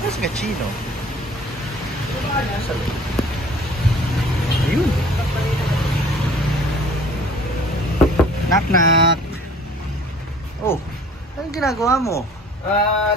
Mas nga chino. Ayun. Knock knock. Oh, anong ginagawa mo?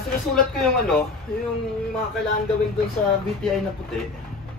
Sinusulat ko yung yung mga kailangan gawin doon sa VTI na puti.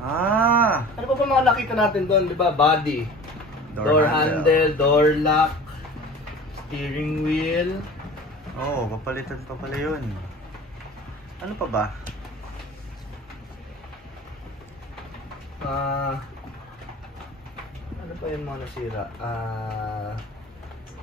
Ano pa mga nakita natin doon, di ba? Body, door handle, door lock, steering wheel. Oo, papalitan pa pala yun. Ano pa ba? Ano pa yung mga nasira?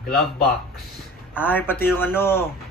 Glove box. Ay, pati yung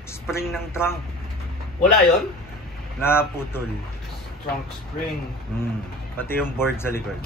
spring ng trunk. Wala yon? Naputol. Trunk spring. Pati yung board sa likod.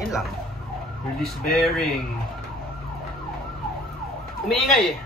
Yun lang. Release bearing. Umiingay eh.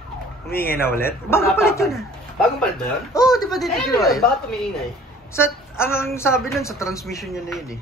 Umiingay na ulit? Bago palit yun ah. Bagong palit ba yun? Oo, di ba dito ginawa yun? Bakit umiingay? Ang sabi nun sa transmission yun na yun eh.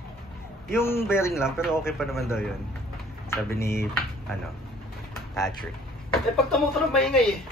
Yung bearing lang, pero okay pa naman daw yun. Sabi ni, Patrick. Pag tumutunog maingay eh.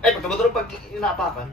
Pag tumutunog pag inapakan.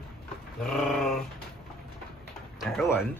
Ewan.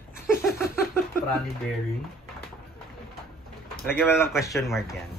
Tranny bearing. Lagyan mo lang question mark yan.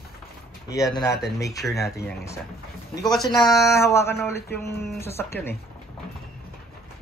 Iyan na natin, make sure natin yung isa. Hindi ko kasi nahawakan na ulit yung sasakyan eh.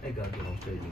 Gagawin ko yun.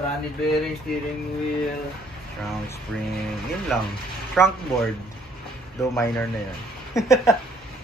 Tranny bearing, steering wheel. Trunk spring, yun lang. Trunk board. Though minor na yun.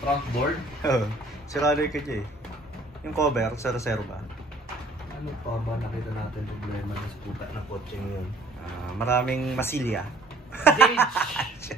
Trunk board? Oo. Siraloy ka dyan eh. Yung cover sa reserva. Ano pa ba nakita natin problema sa puta ng kotse ngayon? Maraming masilya. Gauge!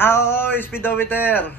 Oo, speedometer.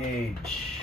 Gauge.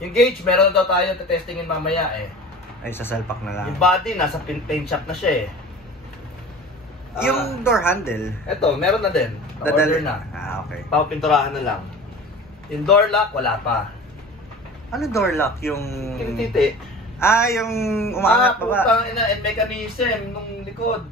Yung gauge, meron daw tayo testingin mamaya eh. Ay, sa salpak na lang. Yung body, nasa paint shop na siya eh. Yung door handle. Eto, meron na din. Na-order na. Okay. Papapinturahan na lang. Yung door lock, wala pa. Ano door lock? Yung Titi. yung umangat pa ba? Putang ina, and mechanism nung likod.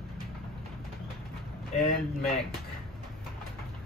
And mech.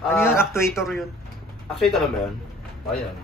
Ano yun? Actuator yun? Actuator na ba yun? Ayun.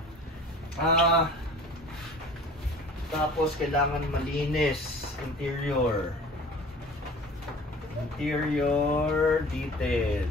Tapos kailangan malinis. Interior detail.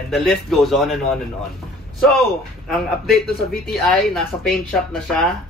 And the list goes on and on and on. So, ang update dun sa VTI, nasa paint shop na siya.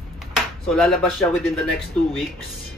So, lalabas siya within the next 2 weeks.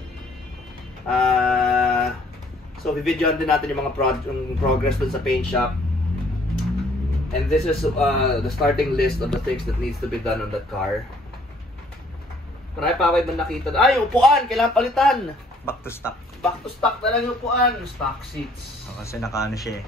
So, bibidyoan din natin yung mga progress dun sa paint shop. And this is the starting list of the things that needs to be done on that car. Marami pa kayo ba nakita? Ay, upuan! Kailangan palitan! Back to stock. Back to stock na lang yung upuan. Stock seats. Kasi naka siya eh.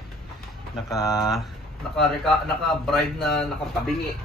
Naka-bride na nakapabingi.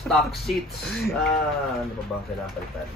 Stock seats. Ano pa bang kailangan palitan?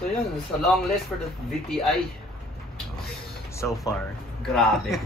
So yun, it's a long list for the VTI. So far. Grabe.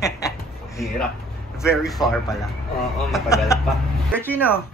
Hirap. Very far pala. Oo, matagal pa. Chino,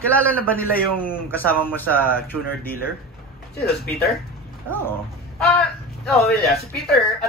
kilala na ba nila yung kasama mo sa tuner dealer? Sino? Si Peter? Oo. Yeah. Si Peter,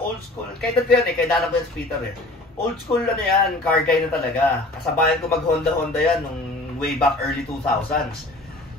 old school. Kaya dito yan eh, kaya dalang ko yan si Peter eh. Old school yan, car guy na talaga. Kasabayan ko mag-Honda yan nung way back early 2000s.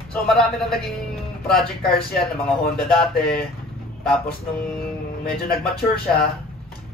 So marami nang naging project cars yan, ng mga Honda dati. Tapos nung medyo nag-mature siya,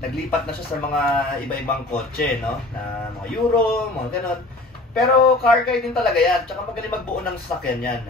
naglipat na siya sa mga iba-ibang kotse, no? Na mga Euro, mga ganon. Pero car guy din talaga yan, tsaka magaling magbuo ng sasakyan yan.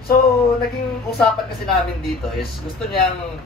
So, naging usapan kasi namin dito is gusto niyang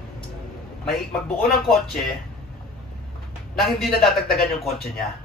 magbuo ng kotse na hindi nadadagdagan yung kotse niya.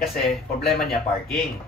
Kasi problema niya parking.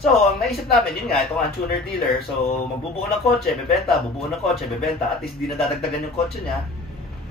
So, ang naisip namin, yun nga, ito nga ang tuner dealer. So, magbubuo ng kotse, bebenta, bubuo ng kotse, bebenta. At least hindi nadadagdagan yung kotse niya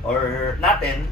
or natin.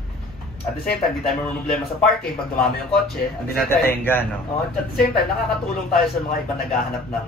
At the same time, hindi tayo may problema sa parking pag dumami yung kotse. Hindi natatengga, no? At the same time, nakakatulong tayo sa mga ibang naghahanap ng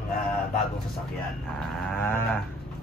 bagong sasakyan.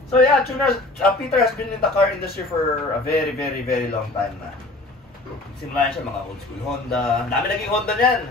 So yeah, Peter has been in the car industry for a very, very, very long time na. Simula siya mga old school Honda. Dami naging Honda niyan.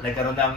Nagkaroon ng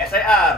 SIR.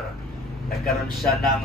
Nagkaroon siya ng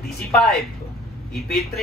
DC5, EP3.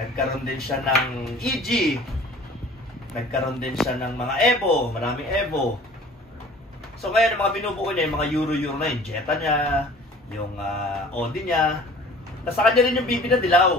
Nagkaroon din siya ng EG. Nagkaroon din siya ng mga Evo, maraming Evo. So ngayon, ang mga binubuo niya, yung mga Euro na, yung Jetta niya, yung Audi niya. Tapos sa kanya rin yung BB na dilaw.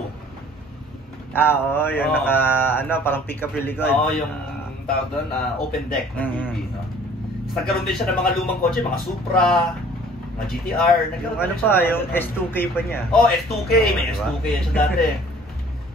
Oo, yung parang pick up yung likod. Oo, yung tawag doon, open deck na BB. No? Tapos nagkaroon din siya ng mga lumang kotse, mga Supra, mga GTR. Yung yung S2K pa niya. Oh, S2K, may S2K yan siya dati.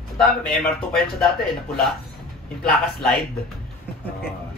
So dami, may MR2 pa yan siya dati, na pula. Yung plaka slide.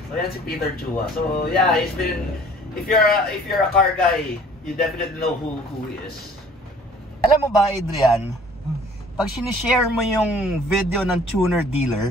So yan si Peter Chua. So yeah, he's been, if you're a car guy, you definitely know who he is. Alam mo ba, Adrian, pag sinishare mo yung video ng tuner dealer,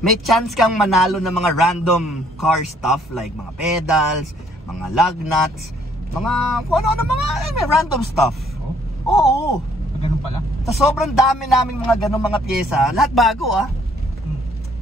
may chance kang manalo ng mga random car stuff like mga pedals, mga lug nuts, mga kung ano mga random stuff. Oo. Ganun pala. Sa sobrang dami naming mga ganun mga pyesa, lahat bago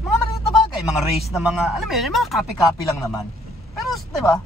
Mga maliit na bagay, mga race na mga, alam mo yun, yung mga copy-copy lang naman. Pero, di ba?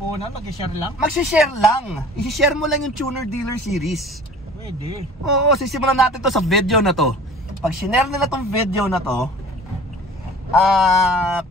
Oo na, mag-share lang? Mag-share lang. I-share mo lang yung Tuner Dealer Series. Pwede. Oo, sisimulan natin to sa video na to. Pag sinare nila tong video na to,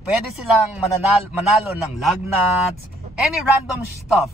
pwede silang manalo ng lug nuts, any random stuff.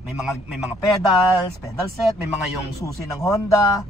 May mga pedals, pedal set, may mga yung susi ng Honda,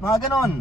mga ganon.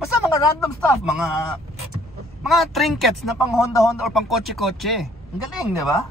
Basta mga random stuff, mga trinkets na pang Honda or pang kotse-kotse. Ang galing, di ba?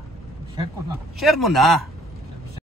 Share ko na. Share mo na.